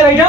আর এটা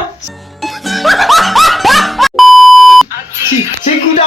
চিকুটা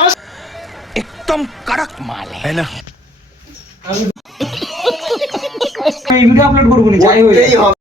एकदम कड़क माल है ना। আমি ভিডিও আপলোড করব না যাই হোক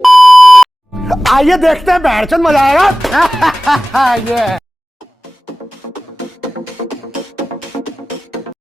आइए देखते हैं बैठचंद मजा आएगा। ये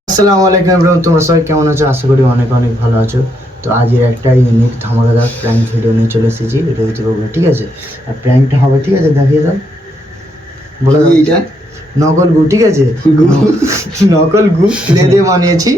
আসসালামু আলাইকুম এভরিওয়ান, তোমরা সবাই কেমন আছো? আশা করি অনেক অনেক ভালো আছো। তো আজ একটা ইউনিক ধামাকাদার প্র্যাঙ্ক ভিডিও নিয়ে চলে এসেছি রোহিত বাবু, ঠিক আছে? আর প্র্যাঙ্কটা হবে, ঠিক আছে? দেখিয়ে দাও, বলে দাও। এইটা নকল গু, ঠিক আছে? নকল গু ক্লে দিয়ে বানিয়েছি।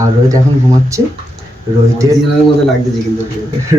আর রোহিত এখন ঘুমাচ্ছে। রোহিতের মতো লাগতেছে কিন্তু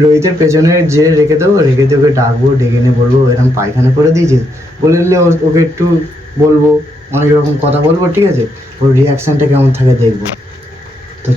রোহিতের পেছনে যে রেখে দেবো, রেখে দিয়ে ওকে ডাকবো, ডেকে নিয়ে বলবো এরকম পায়খানা করে দিয়েছিস, বলে দিলে ওকে একটু বলবো, অনেক রকম কথা বলবো, ঠিক আছে? ওর রিয়াকশানটা কেমন থাকে দেখবো। তো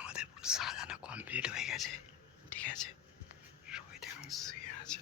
আমাদের পুরো সাজানো কমপ্লিট হয়ে গেছে, ঠিক আছে? রোহিত এখন শুয়ে আছে।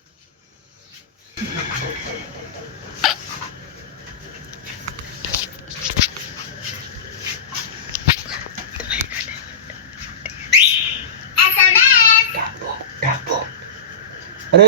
আরে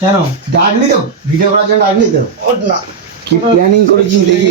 কেন ডাকলি তো ভিডিও করার জন্য, ডাকলি তো না? কি প্ল্যানিং করেছিস দেখি?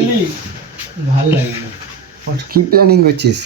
ভালো লাগে না। কি প্ল্যানিং করছিস?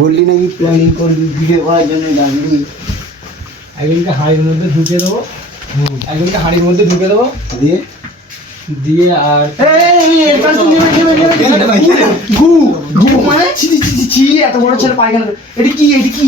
বললি নাকি প্ল্যানিং করবি ভিডিও করার জন্য, ডাকলি? একজনকে হাড়ির মধ্যে ঢুকে দেবো, একজনকে হাড়ির মধ্যে ঢুকে দেবো দিয়ে দিয়ে আর গু গু মানে ছি ছি ছি ছি, এত বড় ছেলে পায়খানা করে। এটা কি? এটা কি?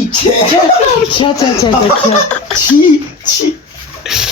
ছি ছি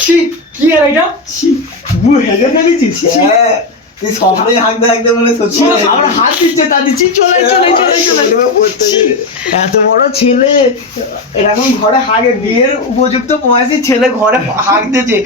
ছি, কি আর এটা গু হেগে ফেলেছিস? তুই সবাই হাঁকতে হাঁকতে মানে সত্যি আমরা হাত দিচ্ছে, তা দিচ্ছি চলে চলে চলে চলে। এত বড় ছেলে এরকম ঘরে হাগে, বিয়ের উপযুক্ত বয়সী ছেলে ঘরে হাঁক দিয়েছে।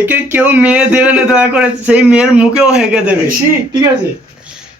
একে কেউ মেয়ে দেবে না দয়া করে, সেই মেয়ের মুখেও হেগে দেবে, ঠিক আছে?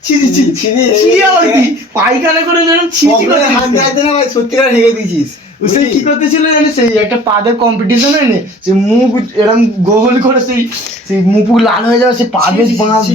ছি ছি ছি ছি, আবার কি পায়খানা করে যেন ছি ছি করে হাঁকতে হাঁকতে না ভাই সত্যিকার হেগে দিয়েছিস। সেই কি করতেছিল জানি, সেই একটা পাদের কম্পিটিশন হয়নি, সে মুখ এরকম গোল করে সেই সেই মুখ লাল হয়ে যাওয়া, সে পা বেশ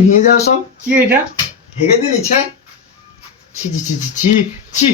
ভেঙে যাওয়া, সব কি এটা হেগে দিলি? ছি ছি ছি ছি ছি ছি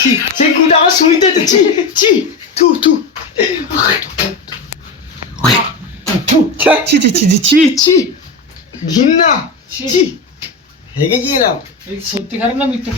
ছি, সেই কুটা আমার শুনতে ছি ছি থু থু থু ছি ছি ছি ছি ছি, ঘৃণা ছি, হেগে গিয়েলাম। সত্যি খারাপ না মিথ্যে?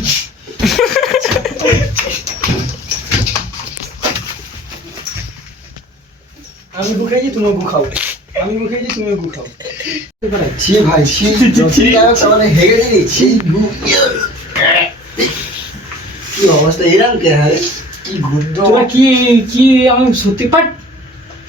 আমি গু খেয়েছি, তুমিও গু খাও। আমি গু খেয়েছি, তুমিও গু খাও। ছি ভাই ছি ছি, সবাই হেগে দিলি ছি গু। কি অবস্থা এরকম কে? হ্যাঁ কি গুদ্দ তোরা কি কি আমি সত্যি পাট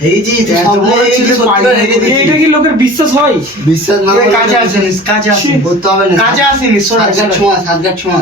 হেগেছি, সব ছেলে পায়খানা হেগে দিয়েছি। এটা কি লোকের বিশ্বাস হয়? বিশ্বাস না করে কাজে আসেনিস, কাজে আসেনিস, বলতে হবে না কাজে আসেনিস। সাতগার ছোঁয়া, সাতগার ছোঁয়া,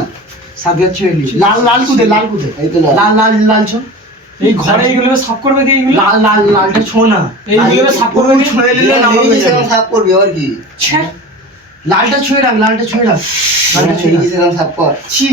সাতগার ছোঁয়ালি। লাল লাল কুদে, লাল কুদে, এই তো লাল লাল লাল ছো। এই ঘরে এইগুলো সাফ করবে কি? এইগুলো লাল লাল লালটা ছো না, এইগুলো সাফ করবে কি? ছুঁয়ে নিলে না বলবে যে সাফ করবি আর কি? ছ্যা, লালটা ছুঁয়ে রাখ, লালটা ছুঁয়ে রাখ, লালটা ছুঁয়ে দিয়েছিলাম সাফ কর। ছি,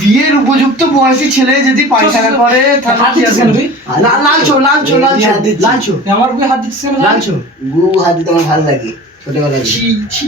বিয়ের উপযুক্ত বয়সী ছেলে যদি পায়খানা করে হাত দিচ্ছিস কেন তুই? লাল লাল ছো, লাল ছো, লাল ছো, লাল ছো, আমার বুকে হাত দিচ্ছিস কেন? লাল ছো। গু হাত দিতে আমার ভালো লাগে ছোটবেলায়। ছি ছি,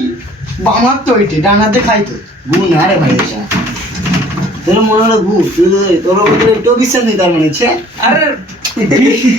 বামার তো ওইটি ডাঙাতে খাই তো। গু না রে ভাই, এটা তোর মনে হলো গু, তোর উপরে একটু বিশ্বাস নেই তার মানে? ছে আরে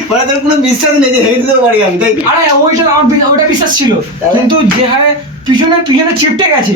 মানে তোর কোনো বিশ্বাস নেই যে হেঁটে দিতে পারি আমি, তাই? আরে ওইটা আমার ওইটা বিশ্বাস ছিল, কিন্তু যে হারে পিছনে পিছনে চিপটে গেছে,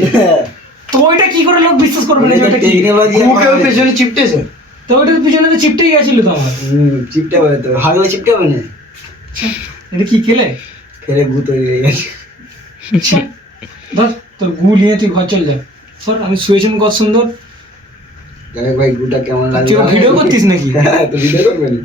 তো ওইটা কি করে লোক বিশ্বাস করবে না যে ওইটা কি? মুখেও পেছনে চিপটেছে তো ওইটা পিছনে তো চিপটেই গেছিল তো আমার। চিপটে হবে তো, হাগলে চিপটে হবে না। এটা কি খেলে? খেলে গু তৈরি হয়ে গেছে। ধর তোর গু নিয়ে তুই ঘর চল যা। স্যার আমি শুয়েছিলাম কত সুন্দর। দেখ ভাই গুটা কেমন লাগে। তুই ভিডিও করতিস নাকি? হ্যাঁ তো ভিডিও করবে না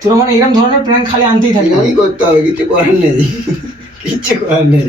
তোর মানে এরকম ধরনের প্র্যাঙ্ক খালি আনতেই থাকবে। আমি করতে হবে, কিছু করার নেই, কিছু করার নেই।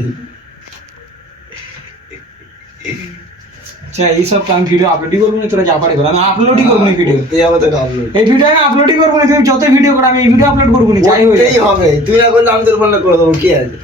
আচ্ছা এইসব আমি ভিডিও আপলোডই করবো না, তোরা যা পারে কর, আমি আপলোডই করবো না ভিডিও। তুই হবে তোকে আপলোড এই ভিডিও আমি আপলোডই করবো না, তুমি যত ভিডিও করো আমি এই ভিডিও আপলোড করবো না, যাই হয়ে করতেই হবে, তুই না করলে আমি তোর ফোনটা করে দেবো, কি আছে।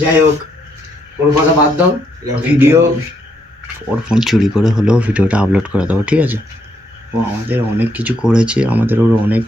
যাই হোক, ওর কথা বাদ দাও, ভিডিও ওর ফোন চুরি করে হলেও ভিডিওটা আপলোড করে দেবো, ঠিক আছে? ও আমাদের অনেক কিছু করেছে, আমাদের ওর অনেক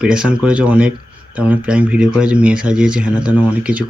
প্রেশান করেছে, অনেক তার মানে প্রাইম ভিডিও করেছে, মেয়ে সাজিয়েছে, হেনা তেনা অনেক কিছু